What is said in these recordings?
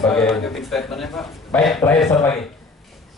sebagai statementnya Pak. baik. Terakhir satu lagi.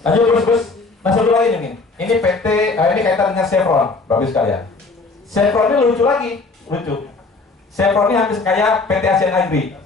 Lanjut terus. Nah satu lagi nih. Ini PT, ini kaitan dengan Chevron, bagus sekalian. Chevron ini lucu lagi, lucu. Chevron ini hampir kayak PT Asian Agri.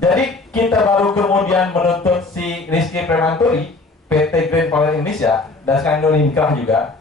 Jadi kita baru kemudian menuntut si Rizky Premanturi, PT Green Power Indonesia, dan sekarang Inkrah juga.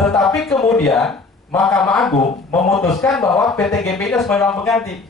Tetapi kemudian Mahkamah Agung memutuskan bahwa PT GP ini harus memang pengganti.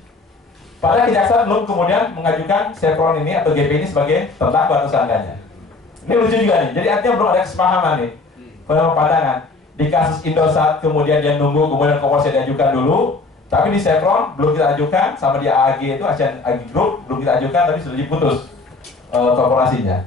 Padahal kejaksaan belum kemudian mengajukan Chevron ini atau GP ini sebagai terdakwa tersangkanya. Ini lucu juga nih. Jadi artinya belum ada kesepahaman nih, pandangan. Di kasus Indosat kemudian dia nunggu, kemudian Komisi diajukan dulu. Tapi di Chevron belum kita ajukan, sama di AAG itu Asian Agri Group belum kita ajukan, tapi sudah diputus korporasinya.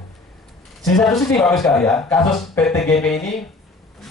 Di satu sisi bagus sekali ya, kasus PT GP ini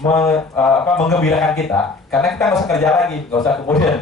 menggembirakan kita, karena kita nggak usah kerja lagi, nggak usah kemudian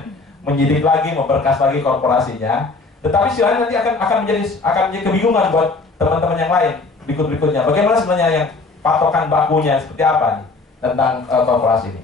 menyidik lagi, memberkas lagi korporasinya. Tetapi silahkan nanti akan menjadi kebingungan buat teman-teman yang lain berikutnya. Bagaimana sebenarnya yang patokan bakunya seperti apa nih tentang korporasi ini?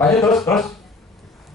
Lanjut terus.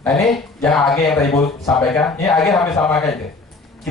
Nah ini yang AG yang tadi Ibu sampaikan, ini AG hampir sama kayak itu.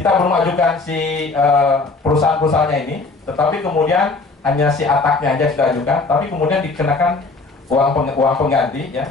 Kita belum ajukan si perusahaan-perusahaannya ini, tetapi kemudian hanya si ataknya aja sudah ajukan, tapi kemudian dikenakan uang pengganti ya,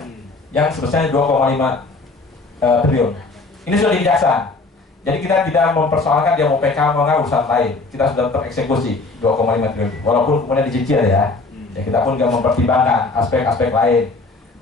yang sebesarnya 2,5 triliun. Ini sudah di kejaksaan. Jadi kita tidak mempersoalkan dia mau PK mau nggak, urusan lain. Kita sudah tereksekusi 2,5 triliun. Walaupun kemudian dicicil ya. Ya kita pun nggak mempertimbangkan aspek-aspek lain.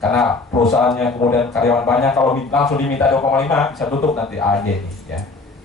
Karena perusahaannya kemudian karyawan banyak, kalau langsung diminta 2,5 bisa tutup nanti AG ini ya.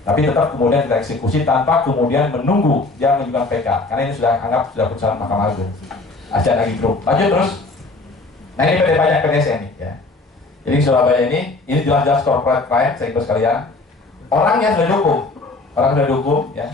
Tapi tetap kemudian kita eksekusi tanpa kemudian menunggu dia mengajukan PK. Karena ini sudah anggap sudah putusan Mahkamah Agung. Asian Agri Group. Lanjut terus. Nah ini PT Pajak PTSN nih ya. Jadi Surabaya ini jelas-jelas corporate crime, saya ikut sekalian. Orangnya sudah dihukum, ya.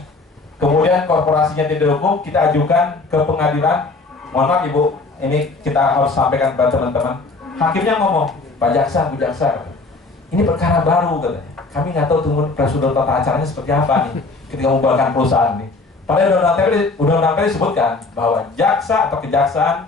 Kemudian korporasinya tidak dihukum, kita ajukan ke pengadilan. Mohon maaf Ibu, ini kita harus sampaikan kepada teman-teman. Hakimnya ngomong, Pak Jaksa, Bu Jaksa, ini perkara baru katanya. Kami nggak tahu tunggu prosedur tata acaranya seperti apa nih ketika membubarkan perusahaan nih. Padahal undang-undang PDP disebutkan bahwa jaksa atau kejaksaan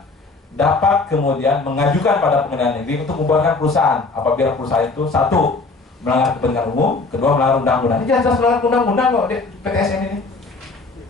dapat kemudian mengajukan pada pengadilan negeri untuk membubarkan perusahaan apabila perusahaan itu satu melanggar kepentingan umum, kedua melanggar undang-undang. Ini jelas melanggar undang-undang kok PTSN ini.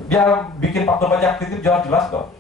Dia bikin faktur pajak fiktif jelas kok.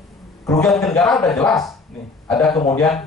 Kerugian ke negara udah jelas. Nih, ada kemudian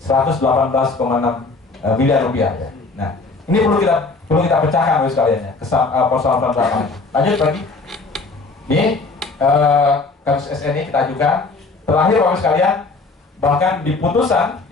118,6 miliar rupiah ya. Nah, ini perlu kita pecahkan oleh sekalian ya. Persoalan lapangan. Lanjut lagi. Ini kasus SN ini kita ajukan. Terakhir Bapak sekalian, bahkan di putusan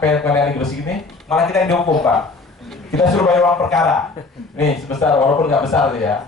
pengadilan negeri ini malah kita yang dihukum Pak. Kita suruh bayar uang perkara. Nih sebesar walaupun nggak besar tuh ya.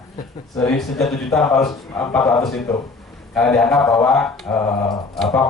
Sejak 7.400.000 itu. Karena dianggap bahwa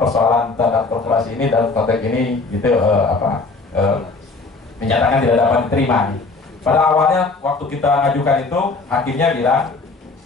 persoalan terhadap korporasi ini dalam konteks ini gitu menyatakan tidak dapat diterima. Pada awalnya waktu kita ngajukan itu hakimnya bilang,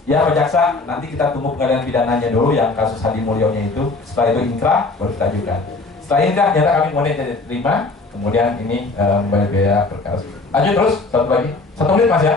ya Pak Jaksa nanti kita tunggu pengadilan pidananya dulu yang kasus Hadi Mulyonya itu. Setelah itu inkrah baru kita ajukan. Setelah inkrah ternyata kami kemudian tidak diterima. Kemudian ini membayar biaya perkara. Lanjut terus satu lagi, 1 menit Mas ya.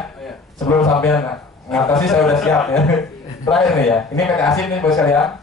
Sebelum sampean ngatasi saya udah siap ya. Terakhir nih ya, ini PT Asin nih bos sekalian.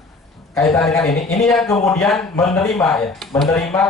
Kaitan dengan ini yang kemudian menerima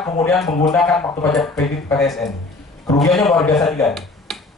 kemudian menggunakan faktur pajak PTSN. Kerugiannya luar biasa juga nih.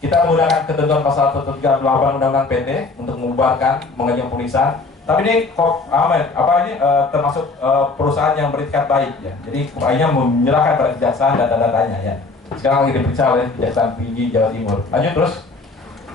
Kita menggunakan ketentuan pasal 138 Undang-Undang PT untuk membubarkan, mengajukan pemeriksaan. Tapi ini termasuk perusahaan yang beretikat baik ya. Jadi akhirnya menyerahkan pada kejaksaan data-datanya ya. Sekarang lagi diperiksa oleh Kejaksaan Tinggi Jawa Timur. Lanjut terus.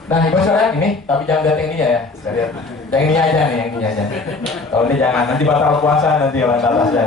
Nah, Ibu sekalian ini, tapi jangan lihat yang ininya ya. Lihat. Yang ini aja nih, yang ini aja. Kalau ini jangan, nanti batal puasa nanti yang atasnya.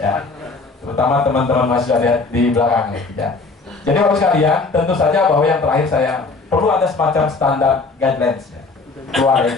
Ya. Terutama teman-teman mahasiswa lihat di belakang ya. Jadi Bapak sekalian, tentu saja bahwa yang terakhir saya perlu ada semacam standar guidelines ya. Keluar ya.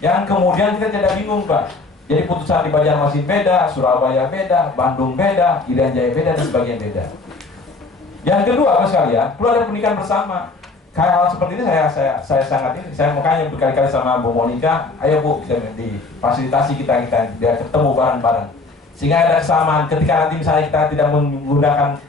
Yang kemudian kita tidak bingung Pak. Jadi putusan di Banjarmasin beda, Surabaya beda, Bandung beda, Irian Jaya beda, dan sebagainya beda. Yang kedua Bapak sekalian, perlu ada pernikahan bersama. Kayak hal seperti ini saya makanya berkali-kali sama Bu Monica, ayo Bu, di fasilitasi kita biar ketemu bareng-bareng. Sehingga ada kesamaan ketika nanti misalnya kita tidak menggunakan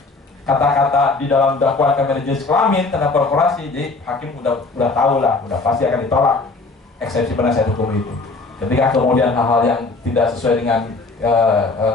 kata-kata di dalam dakwaan kami jenis kelamin tentang korporasi, jadi hakim udah tahu lah, udah pasti akan ditolak eksepsi penasihat hukum itu. Ketika kemudian hal-hal yang tidak sesuai dengan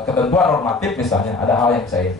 ketentuan normatif misalnya, ada hal yang saya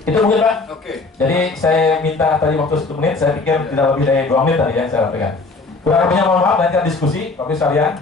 itu mungkin Pak. Oke. Jadi saya minta tadi waktu 1 menit, saya pikir tidak lebih dari 2 menit tadi ya saya sampaikan. Kurang lebihnya mohon maaf, nanti ada diskusi, Bapak sekalian,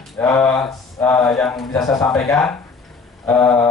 yang bisa saya sampaikan.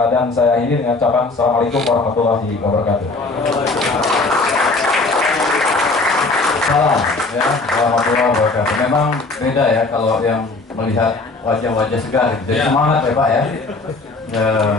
Dan saya akhiri dengan ucapan Assalamualaikum warahmatullahi wabarakatuh. Salam ya, warahmatullahi wabarakatuh. Memang beda ya kalau yang melihat wajah-wajah segar, jadi semangat ya Pak ya.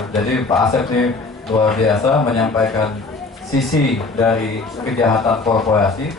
Jadi Pak Asep ini luar biasa menyampaikan sisi dari kejahatan korporasi.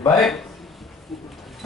Baik,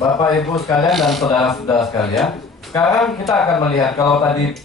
Bapak Ibu sekalian dan saudara-saudara sekalian, sekarang kita akan melihat kalau tadi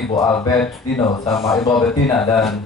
Ibu Albertino sama Ibu Albertina dan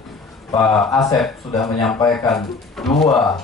Pak Asep sudah menyampaikan dua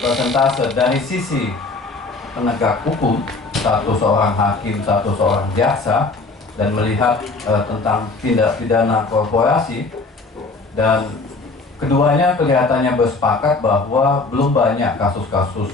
persentase dari sisi penegak hukum, satu seorang hakim, satu seorang jaksa, dan melihat tentang tindak pidana korporasi, dan keduanya kelihatannya bersepakat bahwa belum banyak kasus-kasus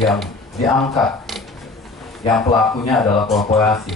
yang diangkat yang pelakunya adalah korporasi.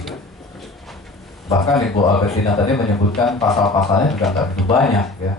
Bahkan Ibu Albertina tadi menyebutkan pasal-pasalnya juga nggak begitu banyak ya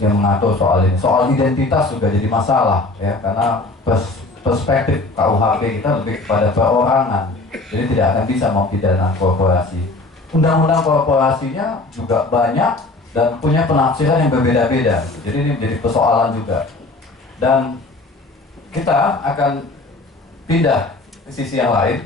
yang mengatur soal ini. Soal identitas juga jadi masalah ya, karena perspektif KUHP kita lebih kepada perorangan, jadi tidak akan bisa mempidana korporasi. Undang-undang korporasinya juga banyak dan punya penafsiran yang berbeda-beda, jadi ini menjadi persoalan juga. Dan kita akan pindah ke sisi yang lain,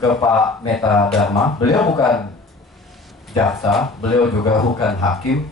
ke Pak Meta Dharma. Beliau bukan jaksa, beliau juga bukan hakim,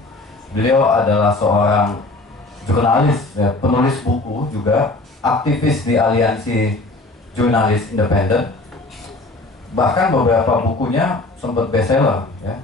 beliau adalah seorang jurnalis, ya, penulis buku juga, aktivis di Aliansi Jurnalis Independen. Bahkan beberapa bukunya sempat bestseller ya.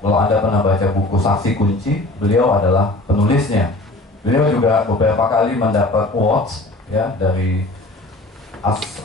Kalau Anda pernah baca buku Saksi Kunci, beliau adalah penulisnya. Beliau juga beberapa kali mendapat awards ya dari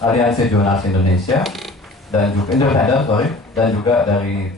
Aliansi Jurnalis Indonesia dan juga dan juga dari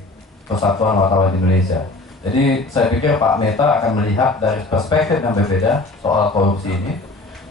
Persatuan Wartawan Indonesia. Jadi saya pikir Pak Meta akan melihat dari perspektif yang berbeda soal korupsi ini.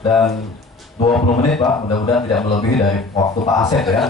Dan 20 menit Pak, mudah-mudahan tidak melebihi dari waktu Pak Asep ya.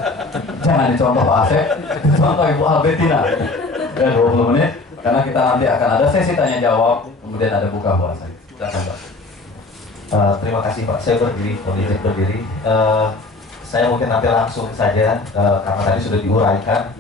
Jangan dicontoh Pak Asep, dicontoh Ibu Albertina. Ya 20 menit, karena kita nanti akan ada sesi tanya jawab, kemudian ada buka puasa. Silakan Pak. Terima kasih Pak, saya berdiri, kondisi berdiri. Saya mungkin nanti langsung saja, karena tadi sudah diuraikan.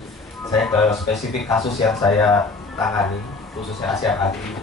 Saya ke spesifik kasus yang saya tangani, khususnya Asian Agri.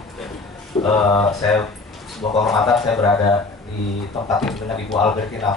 Saya sebuah kehormatan, saya berada di tempat itu dengan Ibu Albertina.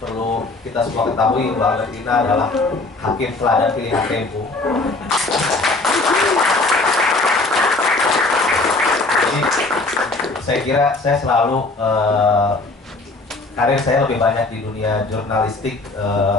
Perlu kita semua ketahui, Ibu Albertina adalah hakim teladan pilihan Tempo. Jadi saya kira saya selalu karir saya lebih banyak di dunia jurnalistik,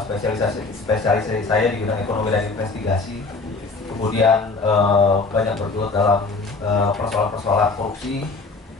spesialisasi saya di bidang ekonomi dan investigasi. Kemudian banyak bergelut dalam persoalan-persoalan korupsi.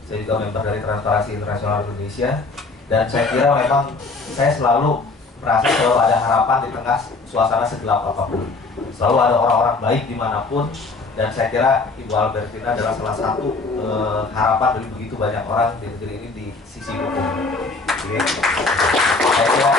Saya juga member dari Transparansi Internasional Indonesia. Dan saya kira memang saya selalu merasa selalu ada harapan di tengah suasana segelap apapun. Selalu ada orang-orang baik dimanapun. Dan saya kira Ibu Albertina adalah salah satu harapan dari begitu banyak orang di negeri ini di sisi hukum. Jadi, saya kira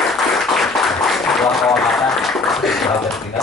sebuah kehormatan Ibu Albertina.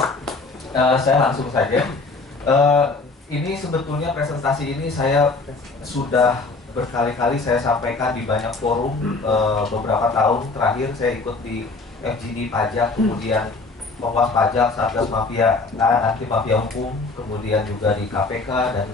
Saya langsung saja. Ini sebetulnya presentasi ini saya sudah berkali-kali saya sampaikan di banyak forum. Beberapa tahun terakhir saya ikut di FGD Pajak, kemudian Pengawas Pajak, Satgas Mafia, Anti Mafia Hukum, kemudian juga di KPK dan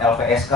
LPSK,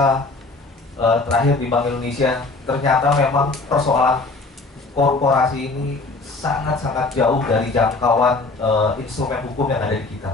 terakhir di Bank Indonesia. Ternyata memang persoalan korporasi ini sangat-sangat jauh dari jangkauan instrumen hukum yang ada di kita.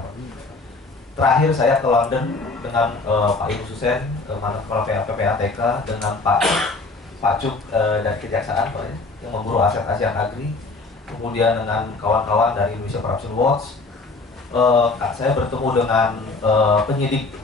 Terakhir saya ke London dengan Pak Ibu Susen, Kepala PPATK, dengan Pak Cuk dari Kejaksaan Pak, ya, yang memburu aset Asian Agri. Kemudian dengan kawan-kawan dari Indonesia Corruption Watch, saya bertemu dengan penyidik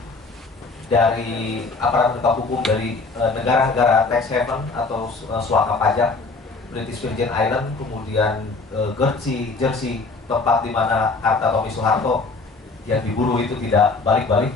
dari aparat penegak hukum dari negara-negara tax haven atau suaka pajak, British Virgin Island, kemudian Jersey, tempat di mana harta Tommy Soeharto yang diburu itu tidak balik-balik.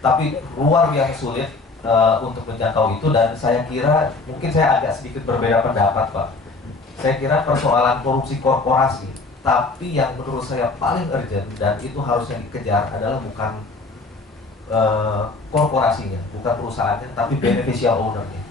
Tapi luar biasa sulit untuk menjangkau itu, dan saya kira mungkin saya agak sedikit berbeda pendapat Pak. Saya kira persoalan korupsi korporasi, tapi yang menurut saya paling urgent dan itu harusnya dikejar adalah bukan korporasinya, bukan perusahaannya, tapi beneficial ownernya.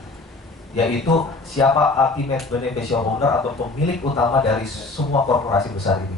yaitu siapa ultimate beneficial owner atau pemilik utama dari semua korporasi besar ini.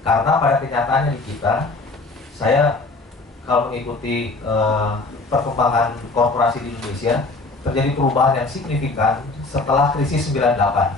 Karena pada kenyataannya di kita, saya kalau mengikuti perkembangan korporasi di Indonesia, terjadi perubahan yang signifikan setelah krisis 98.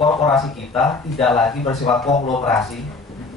Korporasi kita tidak lagi bersifat konglomerasi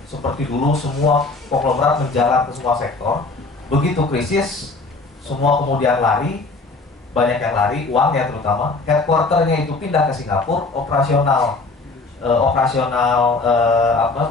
seperti dulu, semua konglomerat menjalar ke semua sektor. Begitu krisis, semua kemudian lari, banyak yang lari, uangnya terutama. Headquarternya itu pindah ke Singapura,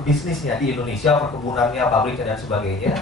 bisnisnya di Indonesia, perkebunannya, pabriknya dan sebagainya.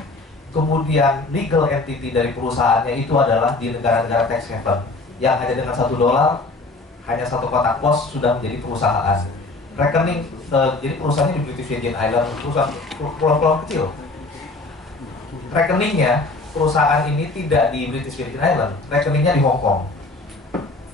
Kemudian legal entity dari perusahaannya itu adalah di negara-negara tax haven yang hanya dengan $1, hanya satu kotak pos sudah menjadi perusahaan. Rekening, jadi perusahaannya di British Virgin Island, perusahaan pulau-pulau kecil. Rekeningnya perusahaan ini tidak di British Virgin Island, rekeningnya di Hong Kong.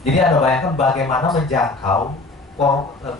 Jadi Anda bayangkan bagaimana menjangkau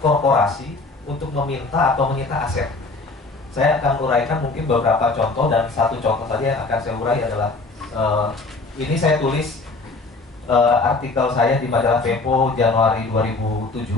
korporasi untuk meminta atau menyita aset. Saya akan uraikan mungkin beberapa contoh, dan satu contoh saja yang akan saya urai adalah ini saya tulis artikel saya di majalah Tempo Januari 2007,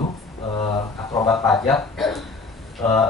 Akrobat Pajak.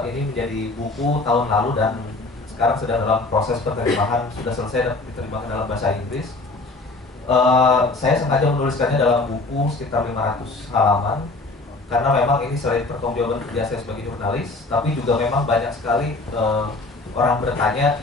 Ini menjadi buku tahun lalu dan sekarang sedang dalam proses penerjemahan, sudah selesai dan diterjemahkan dalam bahasa Inggris. Saya sengaja menuliskannya dalam buku sekitar 500 halaman. Karena memang ini selain pertanggungjawaban kerja saya sebagai jurnalis, tapi juga memang banyak sekali orang bertanya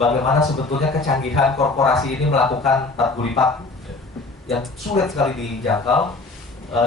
bagaimana sebetulnya kecanggihan korporasi ini melakukan lipat yang sulit sekali dijangkau,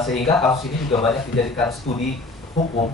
sehingga kasus ini juga banyak dijadikan studi hukum.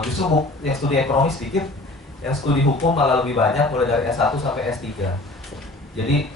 Justru yang studi ekonomi sedikit, yang studi hukum malah lebih banyak, mulai dari S1 sampai S3. Jadi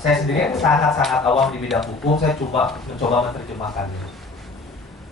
saya sendiri sangat-sangat awam di bidang hukum, saya mencoba menerjemahkannya.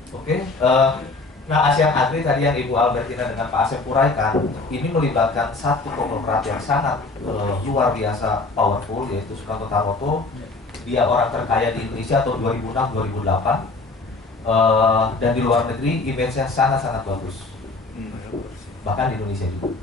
Oke, nah ASEAN Agri tadi yang Ibu Albertina dengan Pak Asep uraikan, ini melibatkan satu konglomerat yang sangat luar biasa powerful, yaitu Sukanto Taroto. Dia orang terkaya di Indonesia tahun 2006-2008, dan di luar negeri image-nya sangat-sangat bagus, bahkan di Indonesia juga.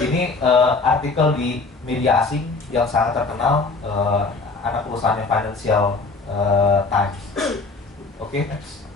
Ini artikel di media asing yang sangat terkenal, anak perusahaannya Financial Times. Oke, next.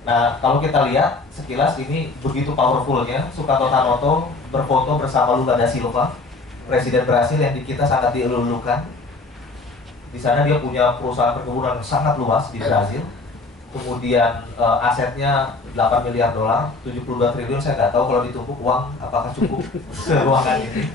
Nah, kalau kita lihat sekilas ini begitu powerfulnya, Sukanto Tanoto berfoto bersama Lula da Silva, presiden Brasil yang di kita sangat dielulukan. Di sana dia punya perusahaan perkebunan yang sangat luas di Brasil. Kemudian asetnya $8 miliar, 72 triliun. Saya nggak tahu kalau ditumpuk uang apakah cukup seruangan ini.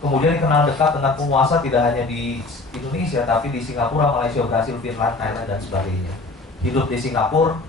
Kemudian dikenal dekat dengan penguasa tidak hanya di Indonesia, tapi di Singapura, Malaysia, Brasil, Finland, Thailand dan sebagainya. Hidup di Singapura.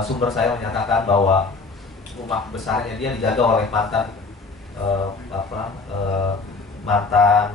Sumber saya menyatakan bahwa rumah besarnya dia dijaga oleh mantan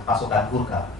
pasukan Gurkha.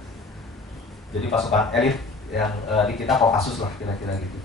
Jadi pasukan elit yang di kita Kopassus lah kira-kira gitu.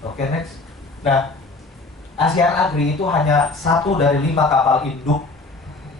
Oke, next. Nah, ASEAN Agri itu hanya satu dari 5 kapal induk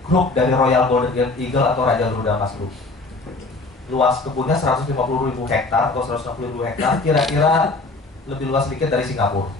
grup dari Royal Golden Eagle atau Raja Garuda Mas Group. Luas kebunnya 150.000 hektar atau 160.000 hektar, kira-kira lebih luas sedikit dari Singapura.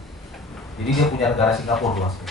Jadi dia punya negara Singapura luasnya.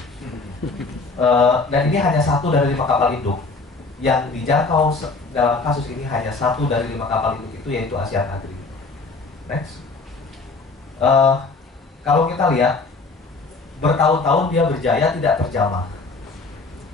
Dan ini hanya satu dari 5 kapal induk. Yang dijangkau dalam kasus ini hanya satu dari 5 kapal induk itu, yaitu ASEAN Agri. Next. Kalau kita lihat, bertahun-tahun dia berjaya tidak terjamah.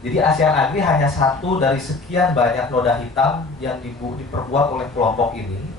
Jadi ASEAN Agri hanya satu dari sekian banyak noda hitam yang diperbuat oleh kelompok ini.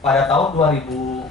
Pada tahun 2001,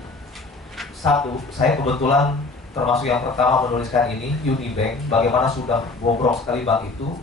saya kebetulan termasuk yang pertama menuliskan ini, Unibank, bagaimana sudah bobrok sekali bank itu.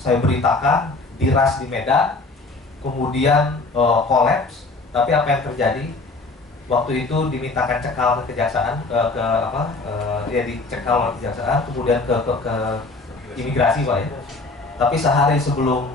Saya beritakan, diras di Medan, kemudian kolaps. Tapi apa yang terjadi? Waktu itu dimintakan cekal ke kejaksaan, dicekal oleh kejaksaan, kemudian ke imigrasi Pak ya. Tapi sehari sebelum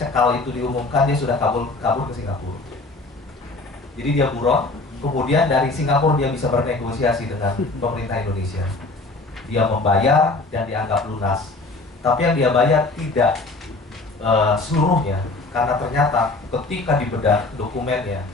cekal itu diumumkan, dia sudah kabur ke Singapura. Jadi dia buron. Kemudian dari Singapura dia bisa bernegosiasi dengan pemerintah Indonesia. Dia membayar dan dianggap lunas. Tapi yang dia bayar tidak seluruhnya, karena ternyata ketika dibedah dokumennya,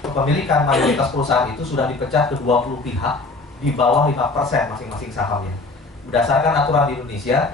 kepemilikan mayoritas perusahaan itu sudah dipecah ke 20 pihak di bawah 5% masing-masing sahamnya. Berdasarkan aturan di Indonesia,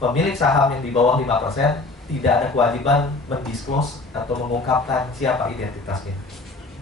pemilik saham yang di bawah 5% tidak ada kewajiban mendisclose atau mengungkapkan siapa identitasnya.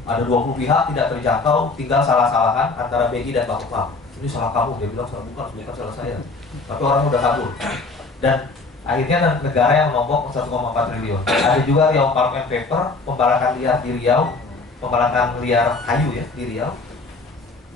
Ada 20 pihak tidak terjangkau, tinggal salah-salahan antara BI dan Bapepam. Ini salah kamu, dia bilang bukan salah saya. Tapi orang udah kabur. Dan akhirnya negara yang nombok 1,4 triliun. Ada juga Riau Pulp and Paper, pembalakan liar di Riau, pembalakan liar kayu ya di Riau,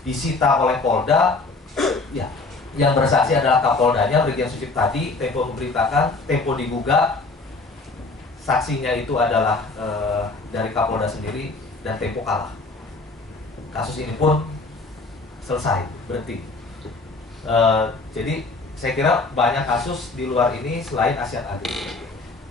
disita oleh Polda. Ya, yang bersaksi adalah Kapoldanya, Brigjen Suciptadi. Tempo memberitakan, Tempo digugat, saksinya itu adalah dari Kapolda sendiri, dan Tempo kalah. Kasus ini pun selesai, berhenti. Jadi saya kira banyak kasus di luar ini selain ASEAN Agri.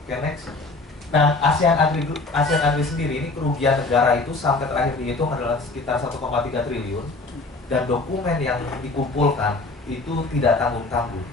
Oke, next. Nah, ASEAN Agri sendiri ini kerugian negara itu sampai terakhir dihitung adalah sekitar 1,3 triliun, dan dokumen yang dikumpulkan itu tidak tanggung-tanggung.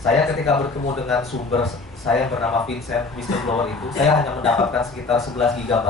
Saya ketika bertemu dengan sumber saya bernama Vincent Whistleblower itu, saya hanya mendapatkan sekitar 11 GB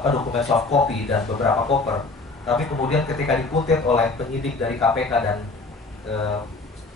dokumen soft copy dan beberapa koper. Tapi kemudian ketika dikutip oleh penyidik dari KPK dan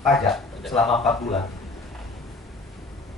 pajak selama 4 bulan,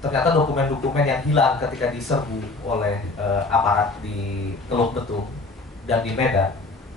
ternyata dokumen-dokumen yang hilang ketika diserbu oleh aparat di Teluk Betung dan di Medan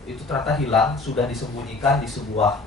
itu ternyata hilang, sudah disembunyikan di sebuah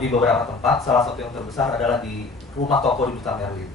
di beberapa tempat. Salah satu yang terbesar adalah di rumah toko di Duta Merlin.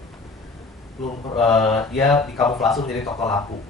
Dia dikamuflase menjadi toko lampu.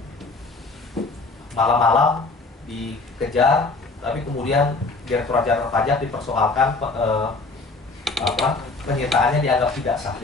Malam-malam dikejar, tapi kemudian Direktorat Jenderal Pajak dipersoalkan penyitaannya dianggap tidak sah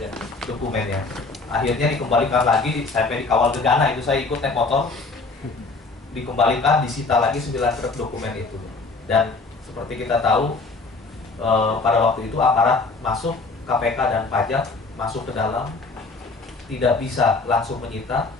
dokumennya. Akhirnya dikembalikan lagi, sampai dikawal gegana itu saya ikut naik motor, dikembalikan, disita lagi 9 truk dokumen itu. Dan seperti kita tahu, pada waktu itu aparat masuk, KPK dan pajak masuk ke dalam, tidak bisa langsung menyita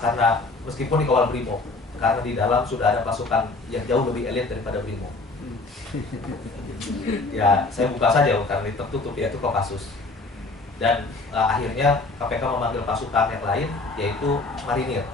karena meskipun dikawal Brimob, karena di dalam sudah ada pasukan yang jauh lebih elit daripada Brimob. Ya, saya buka saja karena tertutup, yaitu Kopassus. Dan akhirnya KPK memanggil pasukan yang lain, yaitu marinir,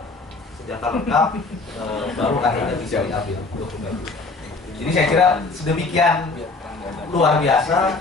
senjata lengkap, baru akhirnya bisa diambil dokumen. Jadi saya kira sedemikian luar biasa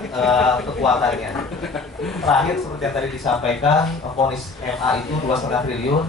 kekuatannya. Terakhir seperti yang tadi disampaikan, vonis MA itu 2,5 triliun,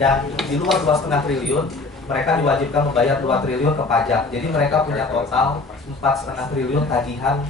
dan di luar 2,5 triliun mereka diwajibkan membayar 2 triliun ke pajak. Jadi mereka punya total 4,5 triliun tagihan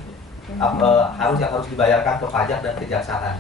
yang harus dibayarkan ke pajak dan kejaksaan.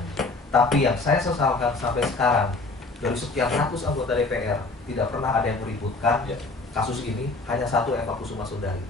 Tapi yang saya sesalkan sampai sekarang, dari sekian ratus anggota DPR tidak pernah ada yang meributkan kasus ini, hanya satu, Eva Kusuma Sundari.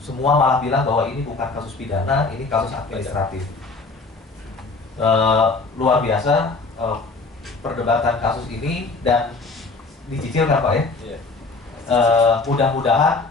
Semua malah bilang bahwa ini bukan kasus pidana, ini kasus administratif. Luar biasa perdebatan kasus ini, dan dicicilkan Pak ya. Mudah-mudahan,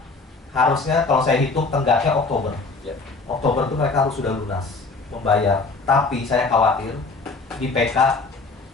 harusnya kalau saya hitung tenggatnya Oktober. Oktober itu mereka harus sudah lunas membayar. Tapi saya khawatir di PK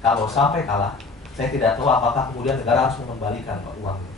kalau sampai kalah, saya tidak tahu apakah kemudian negara harus mengembalikan uangnya.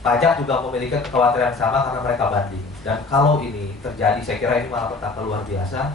Pajak juga memiliki kekhawatiran sama karena mereka banding. Dan kalau ini terjadi, saya kira ini malah petaka luar biasa.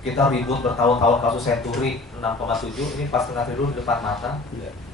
Kita ribut bertahun-tahun kasus Senturi 6,7, ini 4,5 triliun di depan mata.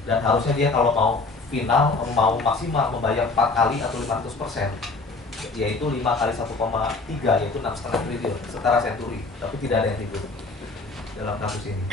Dan harusnya dia kalau mau final, mau maksimal membayar 4 kali atau 500%, yaitu 5 kali 1,3, yaitu 6,5 triliun setara Senturi. Tapi tidak ada yang ribut dalam kasus ini.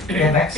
Oke, next.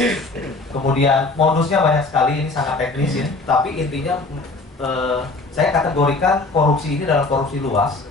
Kemudian modusnya banyak sekali, ini sangat teknis ya. Tapi intinya saya kategorikan korupsi ini dalam korupsi luas.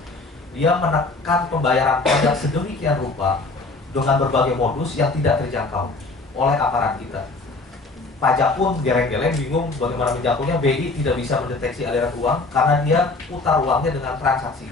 Dia menekan pembayaran pajak sedemikian rupa dengan berbagai modus yang tidak terjangkau oleh aparat kita. Pajak pun geleng-geleng bingung bagaimana menjangkaunya. BI tidak bisa mendeteksi aliran uang karena dia putar uangnya dengan transaksi.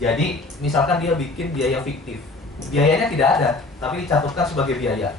Jadi misalkan dia bikin biaya fiktif, biayanya tidak ada tapi dicatatkan sebagai biaya.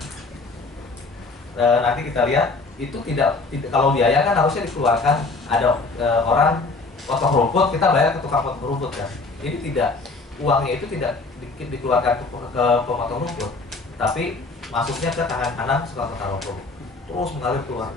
Nanti kita lihat itu tidak kalau biaya kan harusnya dikeluarkan, ada orang potong rumput, kita bayar ke tukang potong rumput kan. Ini tidak, uangnya itu tidak dikeluarkan ke pemotong rumput, tapi masuknya ke tangan kanan tukang rokok, terus mengalir keluar.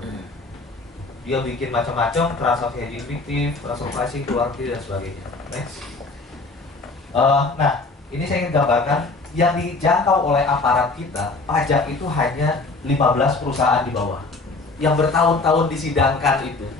Dia bikin macam-macam transaksi hedging fiktif, transfer pricing, keluar dan sebagainya. Next. Nah, ini saya ingin gambarkan yang dijangkau oleh aparat kita, pajak itu hanya 15 perusahaan di bawah. Yang bertahun-tahun disidangkan itu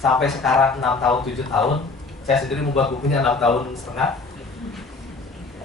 sampai sekarang 6 tahun, 7 tahun, saya sendiri membuat bukunya 6,5 tahun,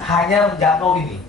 hanya menjangkau ini.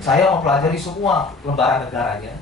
Saya mempelajari semua lembaran negaranya,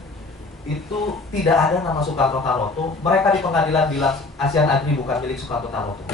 itu tidak ada nama Sukarno Tanoto. Mereka di pengadilan bilang ASEAN Agri bukan milik Sukarno Tanoto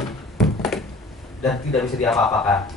dan tidak bisa diapa-apakan.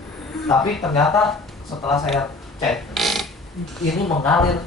Tapi ternyata setelah saya cek, ini mengalir.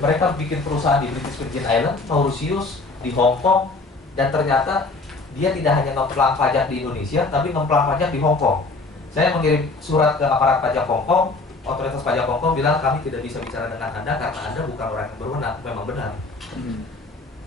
Mereka bikin perusahaan di British Virgin Island, Mauritius, di Hong Kong, dan ternyata dia tidak hanya ngemplang pajak di Indonesia, tapi ngemplang pajak di Hong Kong. Saya mengirim surat ke aparat pajak Hong Kong, otoritas pajak Hong Kong bilang kami tidak bisa bicara dengan Anda karena Anda bukan orang yang berwenang. Memang benar.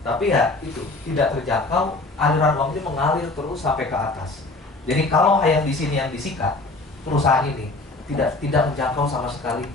Tapi ya itu tidak terjangkau, aliran uang ini mengalir terus sampai ke atas. Jadi kalau yang di sini yang disikat, perusahaan ini tidak menjangkau sama sekali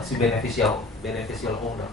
si beneficial owner.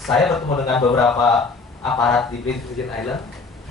Saya bertemu dengan beberapa aparat di British Virgin Island.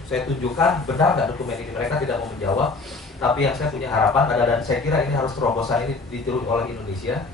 Saya tunjukkan benar nggak dokumen ini, mereka tidak mau menjawab. Tapi yang saya punya harapan adalah, dan saya kira ini harus terobosan ini ditiru oleh Indonesia.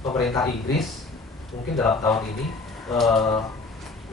Pemerintah Inggris mungkin dalam tahun ini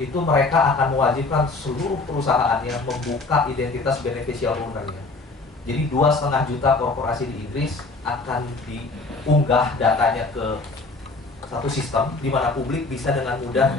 itu mereka akan mewajibkan seluruh perusahaannya membuka identitas beneficial owner-nya. Jadi 2,5 juta korporasi di Inggris akan diunggah datanya ke satu sistem di mana publik bisa dengan mudah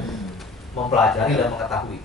mempelajari dan mengetahui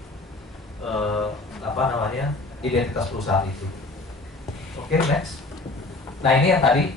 identitas perusahaan itu. Oke, next. Nah, ini yang tadi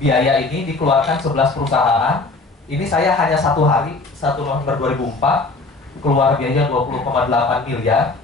biaya ini dikeluarkan 11 perusahaan. Ini saya hanya 1 hari, 1 November 2004, keluar biaya 20,8 miliar.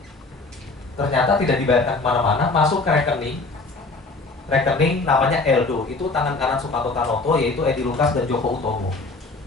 Ternyata tidak dibayarkan kemana-mana, masuk ke rekening namanya Eldo. Itu tangan kanan Sukarno Tanoto, yaitu Edi Lukas dan Joko Utomo.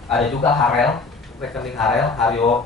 Ada juga Harel, rekening Haryo,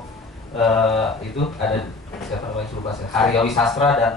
itu ada siapa namanya lupa saya, Haryo Wisastra dan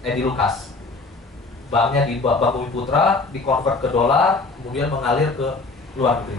Edi Lukas. Banknya di Bank Bumi Putra, dikonvert ke dolar, kemudian mengalir ke luar negeri.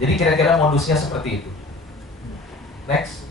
Jadi kira-kira modusnya seperti itu. Next.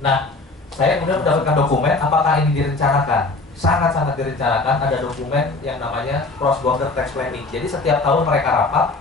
Nah, saya kemudian mendapatkan dokumen. Apakah ini direncanakan? Sangat-sangat direncanakan. Ada dokumen yang namanya cross border tax planning. Jadi setiap tahun mereka rapat,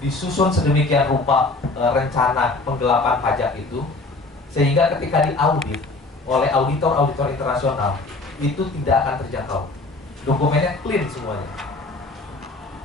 disusun sedemikian rupa rencana penggelapan pajak itu, sehingga ketika diaudit oleh auditor internasional itu tidak akan terjangkau. Dokumennya clean semuanya.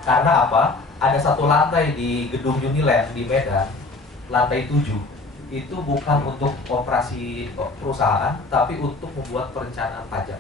Karena apa? Ada satu lantai di gedung Uniland di Medan, lantai 7, itu bukan untuk operasi perusahaan, tapi untuk membuat perencanaan pajak.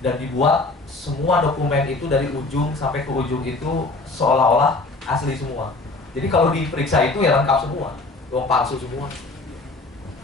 Dan dibuat semua dokumen itu dari ujung sampai ke ujung itu seolah-olah asli semua. Jadi kalau diperiksa itu ya lengkap semua, uang palsu semua.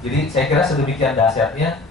Jadi saya kira sedemikian dahsyatnya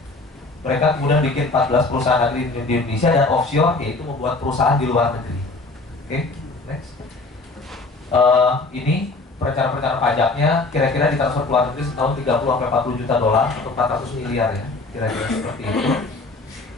mereka kemudian bikin 14 perusahaan agri di Indonesia dan offshore, yaitu membuat perusahaan di luar negeri. Oke, next. Ini perencanaan pajaknya kira-kira ditransfer ke luar negeri setahun 30-40 juta dolar atau 400 miliar ya, kira-kira seperti itu.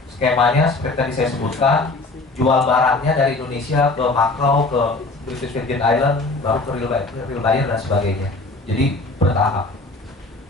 Skemanya seperti tadi saya sebutkan, jual barangnya dari Indonesia ke Macau, ke British Virgin Island, baru ke real buyer dan sebagainya. Jadi bertahap.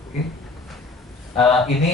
Oke. Ini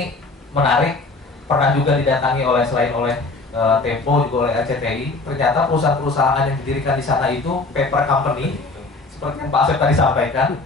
menarik, pernah juga didatangi oleh selain oleh Tempo juga oleh RCTI. Ternyata perusahaan-perusahaan yang didirikan di sana itu paper company, seperti yang Pak Asep tadi sampaikan,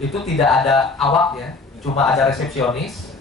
itu tidak ada awaknya, cuma ada resepsionis.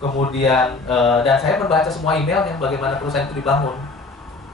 Kemudian dan saya membaca semua email yang bagaimana perusahaan itu dibangun,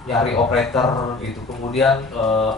nyari operator gitu. Kemudian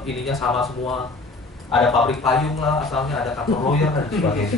ininya sama semua, ada pabrik payung lah asalnya, ada kantor lawyer dan sebagainya.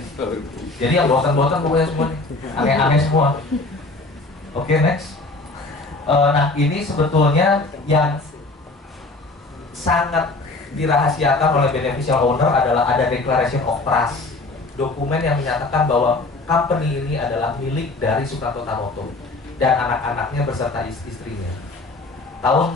Jadi yang bosan-bosan pokoknya semuanya aneh-aneh semua. Oke, next. Nah, ini sebetulnya yang sangat dirahasiakan oleh beneficial owner adalah ada declaration of trust, dokumen yang menyatakan bahwa company ini adalah milik dari Sukarno Tanoto dan anak-anaknya beserta istrinya. Tahun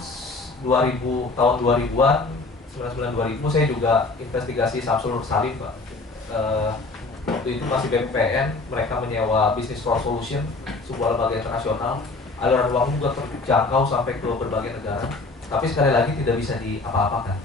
2000-an, 99-2000 saya juga investigasi Samsul Nur Salim, Pak. Waktu itu masih BPN, mereka menyewa Business for Solution, sebuah lembaga internasional. Aliran uang juga terjangkau sampai ke berbagai negara, tapi sekali lagi tidak bisa diapa-apakan.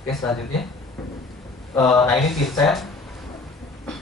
Oke, selanjutnya. Nah, ini Vincent,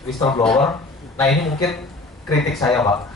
whistleblower. Nah, ini mungkin kritik saya, Pak.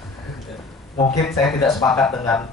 Mungkin saya tidak sepakat dengan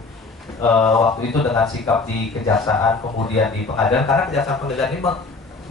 waktu itu dengan sikap di kejaksaan, kemudian di pengadilan, karena kejaksaan pengadilan ini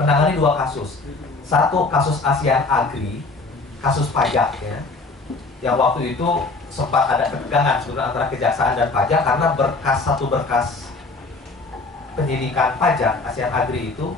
menangani 2 kasus. Satu kasus ASEAN Agri, kasus pajak ya, yang waktu itu sempat ada ketegangan sebenarnya antara kejaksaan dan pajak karena satu berkas penyidikan pajak ASEAN Agri itu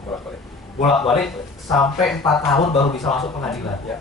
bolak-balik sampai 4 tahun baru bisa masuk pengadilan. Ya.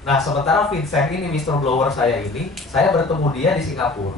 Nah, sementara Vincent ini, whistleblower saya ini, saya bertemu dia di Singapura.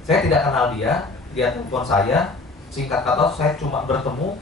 Saya tidak kenal dia telepon saya, singkat kata saya cuma bertemu,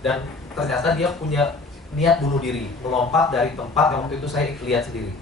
dan ternyata dia punya niat bunuh diri, melompat dari tempat yang waktu itu saya lihat sendiri.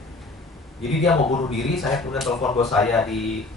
Jadi dia mau bunuh diri, saya kemudian telepon bos saya di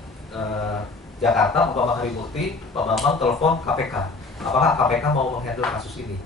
Jakarta, Pak Bambang Harimurti, Pak Bambang telepon KPK. Apakah KPK mau menghandle kasus ini?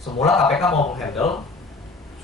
Semula KPK mau menghandle,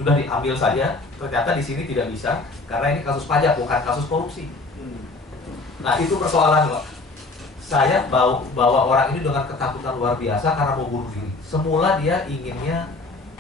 sudah diambil saja. Ternyata di sini tidak bisa karena ini kasus pajak bukan kasus korupsi. Nah itu persoalan, Pak. Saya bawa orang ini dengan ketakutan luar biasa karena mau bunuh diri. Semula dia inginnya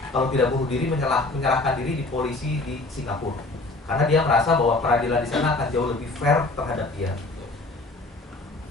kalau tidak bunuh diri menyerahkan diri di polisi di Singapura karena dia merasa bahwa peradilan di sana akan jauh lebih fair terhadap dia.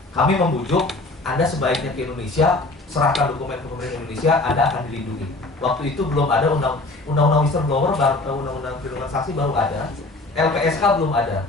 Kami membujuk, Anda sebaiknya ke Indonesia, serahkan dokumen ke pemerintah Indonesia, Anda akan dilindungi. Waktu itu belum ada undang-undang whistleblower, undang-undang perlindungan saksi baru ada, LPSK belum ada.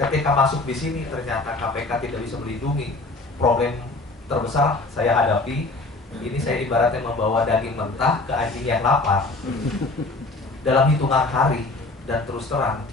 Ketika masuk di sini ternyata KPK tidak bisa melindungi. Problem terbesar saya hadapi, ini saya ibaratnya membawa daging mentah ke anjing yang lapar. Dalam hitungan hari dan terus terang,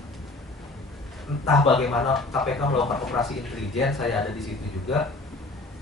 entah bagaimana KPK melakukan operasi intelijen, saya ada di situ juga,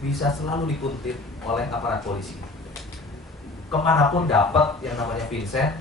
bisa selalu dikuntit oleh aparat polisi. Kemanapun dapat yang namanya Vincent,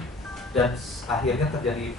dan akhirnya terjadi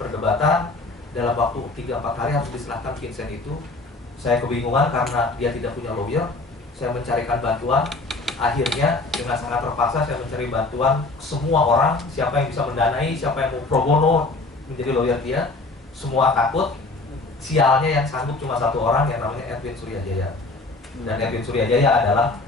perdebatan, dalam waktu 3-4 hari harus diserahkan Vincent itu. Saya kebingungan karena dia tidak punya lawyer, saya mencarikan bantuan, akhirnya dengan sangat terpaksa saya mencari bantuan semua orang, siapa yang bisa mendanai, siapa yang mau pro bono menjadi lawyer dia, semua takut. Sialnya yang sanggup cuma satu orang yang namanya Edwin Suryajaya. Dan Edwin Suryajaya adalah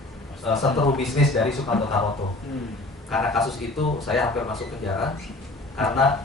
senteru bisnis dari Sukanto Taroto. Karena kasus itu saya hampir masuk penjara karena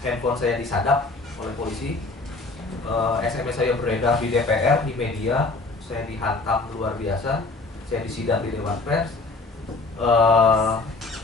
handphone saya disadap oleh polisi, SMS saya beredar di DPR, di media, saya dihantam luar biasa, saya disidang di Dewan Pers.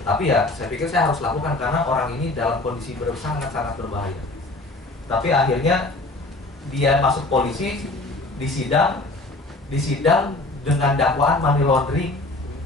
Tapi ya saya pikir saya harus lakukan karena orang ini dalam kondisi sangat-sangat berbahaya. Tapi akhirnya dia masuk polisi, disidang dengan dakwaan money laundering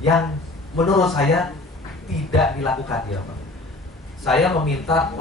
yang menurut saya tidak dilakukan dia, Pak. Saya meminta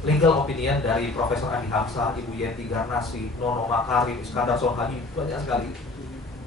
legal opinion dari Profesor Andi Hamzah, Ibu Yenti Garnasi, Nono Makarim, Iskandar Somhadi, banyak sekali.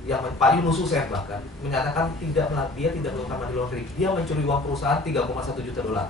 Yang Pak Yunus Hussein bahkan menyatakan dia tidak melakukan money laundering. Dia mencuri uang perusahaan 3,1 juta dolar.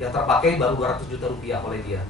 Yang terpakai baru 200 juta rupiah oleh dia.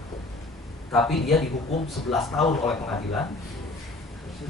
Tapi dia dihukum 11 tahun oleh pengadilan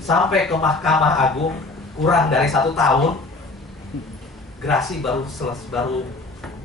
sampai ke Mahkamah Agung kurang dari 1 tahun. Gerasi baru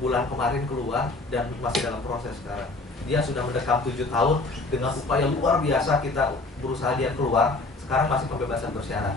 bulan kemarin keluar dan masih dalam proses sekarang. Dia sudah mendekam 7 tahun dengan upaya luar biasa kita berusaha dia keluar. Sekarang masih pembebasan bersyarat.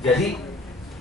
Jadi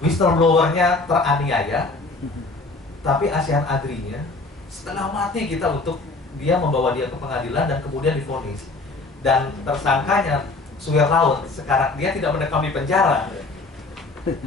whistleblowernya teraniaya, tapi ASEAN Agri-nya setengah mati kita untuk dia membawa dia ke pengadilan dan kemudian divonis. Dan tersangkanya Suherlaut sekarang dia tidak mendekam di penjara.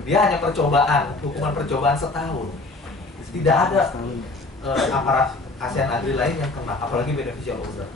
Dia hanya hukuman percobaan setahun. Tidak ada aparat ASEAN Agri lain yang kena, apalagi beneficial owner.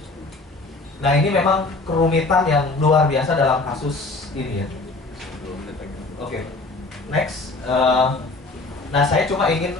Nah ini memang kerumitan yang luar biasa dalam kasus ini ya. Oke, next. Nah saya cuma ingin,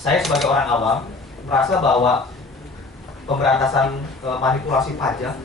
saya sebagai orang awam merasa bahwa pemberantasan manipulasi pajak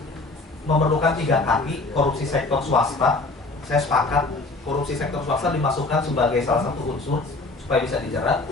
memerlukan 3 kaki. Korupsi sektor swasta, saya sepakat korupsi sektor swasta dimasukkan sebagai salah satu unsur supaya bisa dijerat.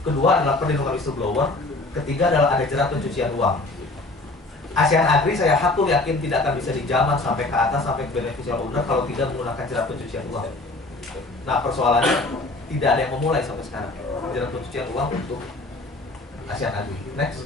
Kedua adalah perlindungan whistleblower. Ketiga adalah ada jerat pencucian uang. ASEAN Agri saya hakul yakin tidak akan bisa dijaman sampai ke atas, sampai ke beneficial owner kalau tidak menggunakan jerat pencucian uang. Nah persoalannya tidak ada yang memulai sampai sekarang jerat pencucian uang untuk ASEAN Agri. Next.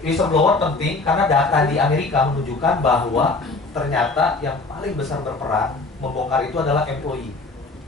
Whistleblower penting karena data di Amerika menunjukkan bahwa ternyata yang paling besar berperan membongkar itu adalah employee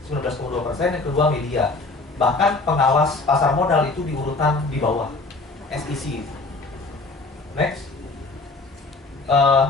19,2%, yang kedua media. Bahkan pengawas pasar modal itu di urutan di bawah, SEC. Next.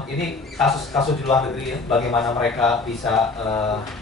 Ini kasus-kasus di luar negeri ya, bagaimana mereka bisa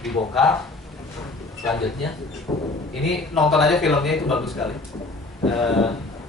dibongkar. Selanjutnya, ini nonton aja filmnya, itu bagus sekali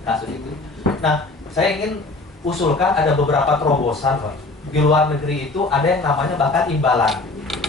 kasus itu. Nah, saya ingin usulkan ada beberapa terobosan, Pak. Di luar negeri itu ada yang namanya bahkan imbalan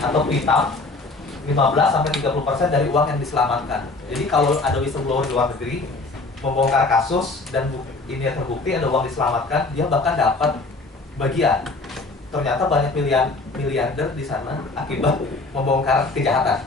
atau prenup. 15-30% dari uang yang diselamatkan. Jadi kalau ada whistleblower di luar negeri membongkar kasus dan ini terbukti ada uang diselamatkan, dia bahkan dapat bagian. Ternyata banyak miliarder di sana akibat membongkar kejahatan.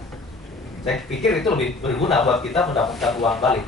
Saya pikir itu lebih berguna buat kita mendapatkan uang balik.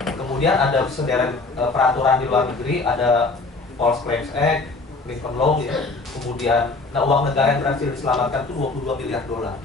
Kemudian ada sederet peraturan di luar negeri, ada False Claims Act, Lincoln Law ya. Kemudian uang negara yang berhasil diselamatkan itu 22 miliar dolar.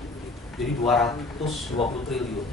Jadi 220 triliun.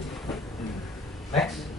Next.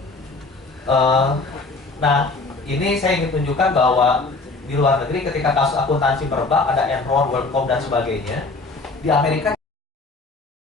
Nah, ini saya ingin tunjukkan bahwa di luar negeri ketika kasus akuntansi merebak, ada Enron, WorldCom dan sebagainya. Di Amerika